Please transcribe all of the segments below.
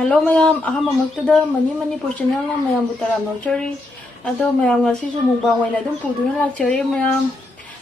Hello mayam, ahamamaktada mani Manipur channel na mayam butara nurturing. Ado mayam ngasi su mukbang waina dum puduna lakchari mayam.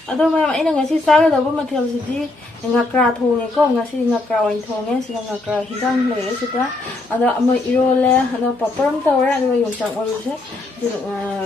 Ado mayam aina ngasi sagadaba mathel sidi ngakra thonge ko ngasi ngakra wain thonge sida ngakra hidang lege sida. Ado ama irole ado paparam tawra ado yongchang oluse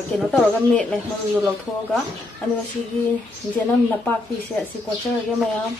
keno tawra met le maru lokhoga ado sigi jenam napaki se si kocha ge mayam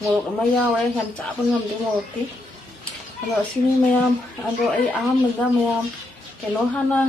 ngorok ama yawe ham cha bangam de ngorok Ano sini mayam, ano ay ahamda mayam, keno hana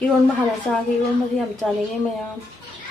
iron mahala sa iron madiyam chani mayam.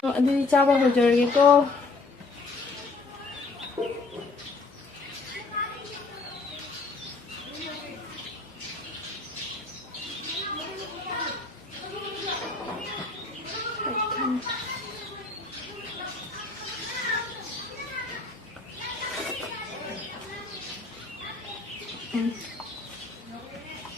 Ano di chaba ho jorge to.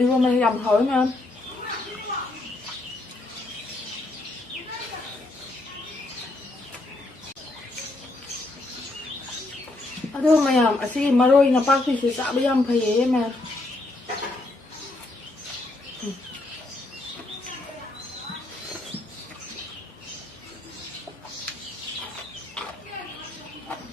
Iron madiyam hỏi nha. Ado mayam asi maroi na pakti si sa bayam phaye ma.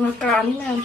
Ngakra ni mayam.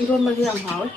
Iron madiyam hỏi.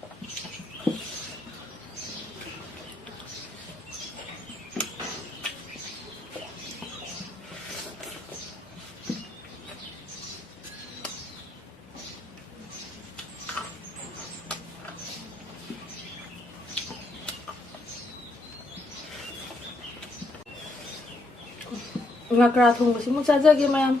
Ngakra thong basi mu chaja ge mayam.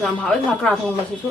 Làm hỏi ngakra thong basi su.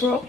Bro.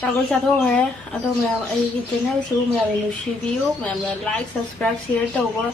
ꯆꯥꯛꯀꯣꯏ ꯆꯥꯊꯣꯛꯈ꯭ꯔꯦ ꯑꯗꯣ ꯃꯌꯥꯝ ꯑꯩꯒꯤ ꯆꯦꯅꯦꯜꯁꯨ ꯃꯌꯥꯝꯅ ꯅꯨꯡꯁꯤꯕꯤꯌꯨ ꯃꯌꯥꯝꯅ like subscribe ꯁꯤꯌꯔ ꯇꯧꯕ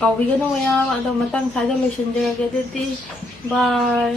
ꯀꯥꯎꯕꯤꯒꯅꯨ ꯃꯌꯥꯝ ꯑꯗꯣ ꯃꯇꯥꯡ ꯁ꯭ꯋꯥꯏꯗ ꯂꯣꯏꯁꯤꯟꯖꯔꯒꯦ ꯑꯗꯨꯗꯤ ꯕꯥꯏ